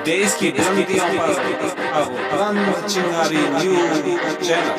देश की बुलंदियों पर अब बुलंद चिंगारी न्यूज चैनल।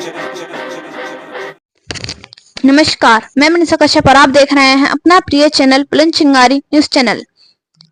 नमस्कार, मैं मनीषा कश्यप और आप देख रहे हैं अपना प्रिय चैनल बुलंद चिंगारी न्यूज चैनल।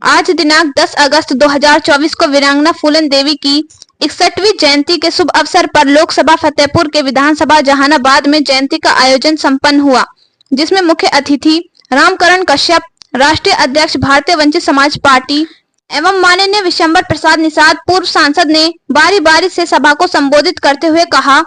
आज दिनांक 10 अगस्त 2024 को वीरांगना फूलन देवी की 61वीं जयंती के शुभ अवसर पर लोकसभा फतेहपुर के विधानसभा जहानाबाद में जयंती का आयोजन संपन्न हुआ, जिसमें मुख्य अतिथि रामकरण कश्यप, राष्ट्रीय अध्यक्ष भारतीय वंचित समाज पार्टी एवं माननीय विशंबर प्रसाद निषाद पूर्व सांसद ने बारी बारी से सभा को संबोधित करते हुए कहा,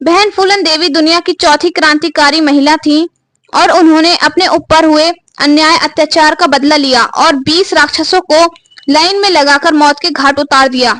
बहन फूलन देवी दुनिया की चौथी क्रांतिकारी महिला थीं और उन्होंने अपने ऊपर हुए अन्याय अत्याचार का बदला लिया और 20 राक्षसों को लाइन में लगाकर मौत के घाट उतार दिया।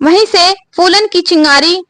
वहीं से फूलन की चिंगारी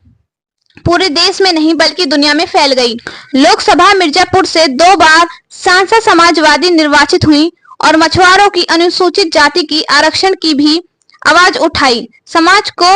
पूरे देश में नहीं बल्कि दुनिया में फैल गई। लोकसभा मिर्जापुर से 2 बार सांसद समाजवादी निर्वाचित हुई और मछुआरों की अनुसूचित जाति की आरक्षण की भी आवाज उठाई, समाज को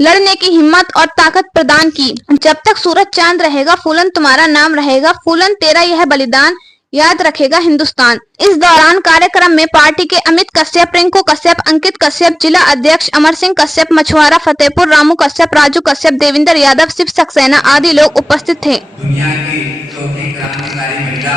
लड़ने की हिम्मत और ताकत प्रदान की। जब तक सूरज चांद रहेगा फूलन तुम्हारा नाम रहेगा, फूलन तेरा यह बलिदान याद रखेगा हिंदुस्तान। इस दौरान कार्यक्रम में पार्टी के अमित कश्यप, रिंकू कश्यप, अंकित कश्यप, जिला अध्यक्ष अमर सिंह कश्यप, मछुआरा फतेहपुर रामू कश्यप, राजू कश्यप, देवेंद्र यादव, शिव सक्सेना आदि लोग उपस्थित थे। दुनिया की चौथी क्रांतिकारी महिला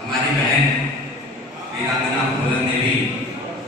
हमारी बहन वीरांगना फूलन देवी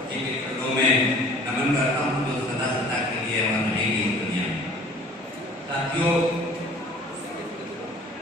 के चरणों में नमन करता हूँ, जो सदा सदा के लिए और रहेगी इस दुनिया में। साथियों,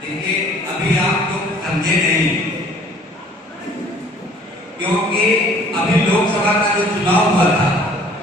देखिए अभी आप लोग समझे नहीं, क्योंकि अभी लोकसभा का जो चुनाव हुआ था,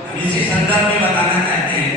हम इसी संदर्भ में बताना चाहते हैं,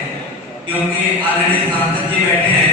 क्योंकि आदरणीय सांसद जी बैठे हैं,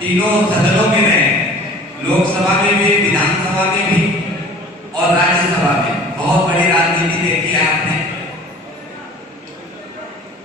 तीनों सदनों में रहे, लोकसभा में भी, विधानसभा में भी और राज्यसभा में। बहुत बड़ी राजनीति देखी है आपने।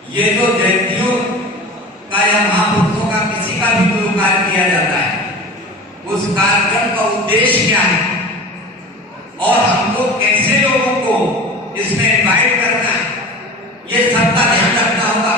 ये जो जयंतियों का या महापुरुषों का किसी का भी कोई कार्य किया जाता है, उस कार्यक्रम का उद्देश्य क्या है और हमको कैसे लोगों को इसमें इनवाइट करना है, ये सबका ध्यान रखना होगा,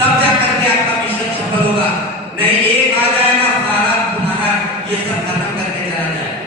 तब जाकर के आपका मिशन सफल होगा। नहीं एक आ जाएगा सारा तुम्हारा ये सब खत्म करके चला जाएगा।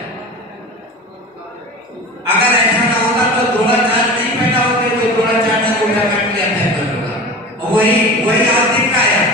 अगर ऐसा ना होगा तो थोड़ा चार्ज नहीं पैदा होते, तो थोड़ा चार्ज उल्टा काट लिया फैल होगा। और वही आर्थिक का है,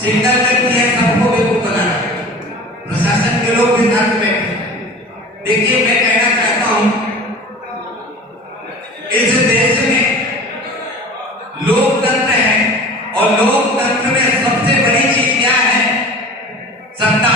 सिंगल व्यक्ति है सबको बेवकूफ बनाना। प्रशासन के लोग भी ध्यान में देखिए, मैं कहना चाहता हूं, इस देश में लोकतंत्र है और लोकतंत्र में सबसे बड़ी चीज क्या है? सत्ता।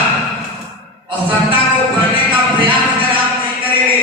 और सत्ता को पाने का प्रयास अगर आप नहीं करेंगे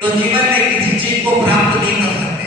तो जीवन में किसी चीज को प्राप्त नहीं कर सकते।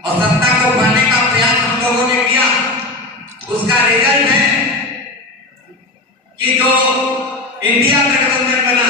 और सत्ता को पाने का प्रयास हम लोगों ने किया, उसका रिजल्ट है कि जो इंडिया गठबंधन बना,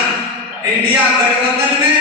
इंडिया गठबंधन में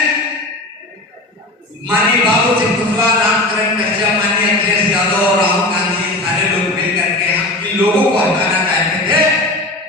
माननीय बाबू सिंह कुशवाहा, रामकरण कश्यप, माननीय अखिलेश यादव और राहुल गांधी सारे लोग मिल करके हम इन लोगों को हटाना चाहते थे,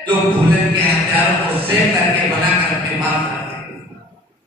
जो फूलन के हथियारों को सेव करके बनाकर अपने पास रखते।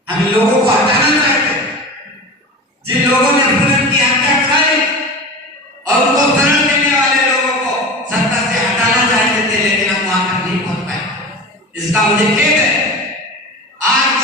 हम इन लोगों को हटाना चाहते, जिन लोगों ने फूलन की हत्या कराई और उनको शरण देने वाले लोगों को सत्ता से हटाना चाहते थे, लेकिन हम वहां तक नहीं पहुंच पाए। इसका मुझे खेद है। आज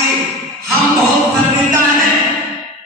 हम बहुत शर्मिंदा हैं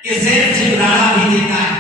कि शेर शिवराणा भी जीता है।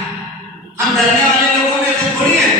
हम डरने वाले लोगों में से थोड़ी हैं।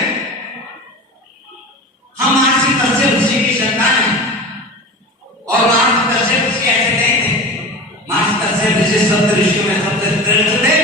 हम महर्षि कश्यप ऋषि की संतान हैं और महर्षि कश्यप ऋषि ऐसे नहीं थे। महर्षि कश्यप ऋषि सप्त ऋषियों में सबसे श्रेष्ठ थे,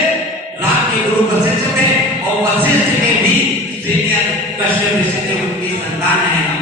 राम के गुरु वशिष्ठ थे और वशिष्ठ के भी सीनियर कश्यप ऋषि थे, उनकी संतान है हम।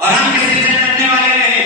और हम किसी से डरने वाले नहीं।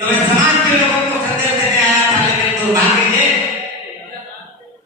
तो मैं समाज के लोगों को संदेश देने आया था, लेकिन दुर्भाग्य ये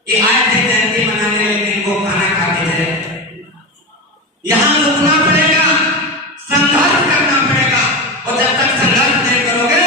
कि आज से जयंती मनाने, लेकिन वो खाना खा के चले। यहाँ रुकना पड़ेगा, संघर्ष करना पड़ेगा, और जब तक संघर्ष नहीं करोगे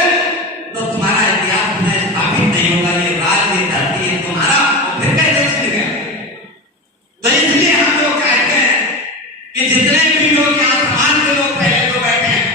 तो तुम्हारा इतिहास में स्थापित नहीं होगा। ये राज, ये धरती है तुम्हारा, और फिर कैसे छिड़ गया। तो इसलिए हम लोग कहते हैं कि जितने भी लोग यहाँ समाज के लोग पहले जो बैठे हैं,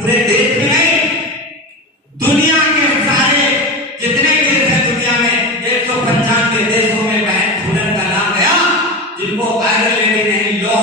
पूरे देश में नहीं, दुनिया के सारे जितने देश हैं दुनिया में 195 देशों में बहन फूलन का नाम गया, जिनको आयरन लेडी नहीं लो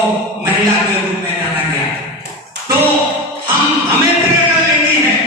महिला के रूप में जाना गया। तो हमें प्रेरणा लेनी है,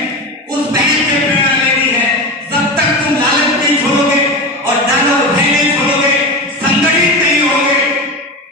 उस बहन से प्रेरणा लेनी है। जब तक तुम लालच नहीं छोड़ोगे और डर और भय नहीं छोड़ोगे, संगठित नहीं होगे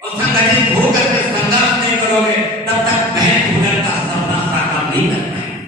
और संगठित होकर के संघर्ष नहीं करोगे, तब तक बहन फूलन का सपना साकार नहीं कर पाएंगे।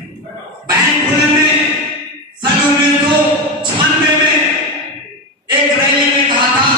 बहन फूलन ने सन 1996 में एक रैली में कहा था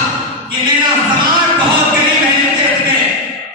कि मेरा समाज बहुत गरीब है इस देश में,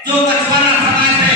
जो बछवाना समाज है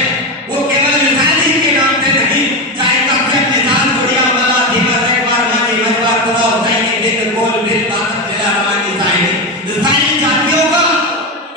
वो केवल निशानी के नाम से नहीं, चाहे कब्जत निशान गुड़िया वाला धीमर एक बार मानी मजबार खुदा हुसैनी दिल गोल दिल बात जिला मानी साइनी जातियों का,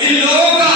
इन लोगों का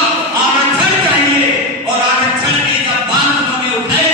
आरक्षण चाहिए। और आरक्षण की जब बात उन्होंने उठाई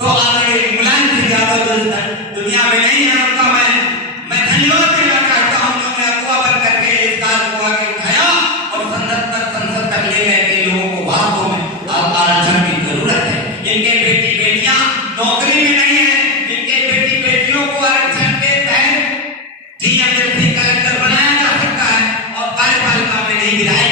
तो आगे मुलायम सिंह यादव दुनिया में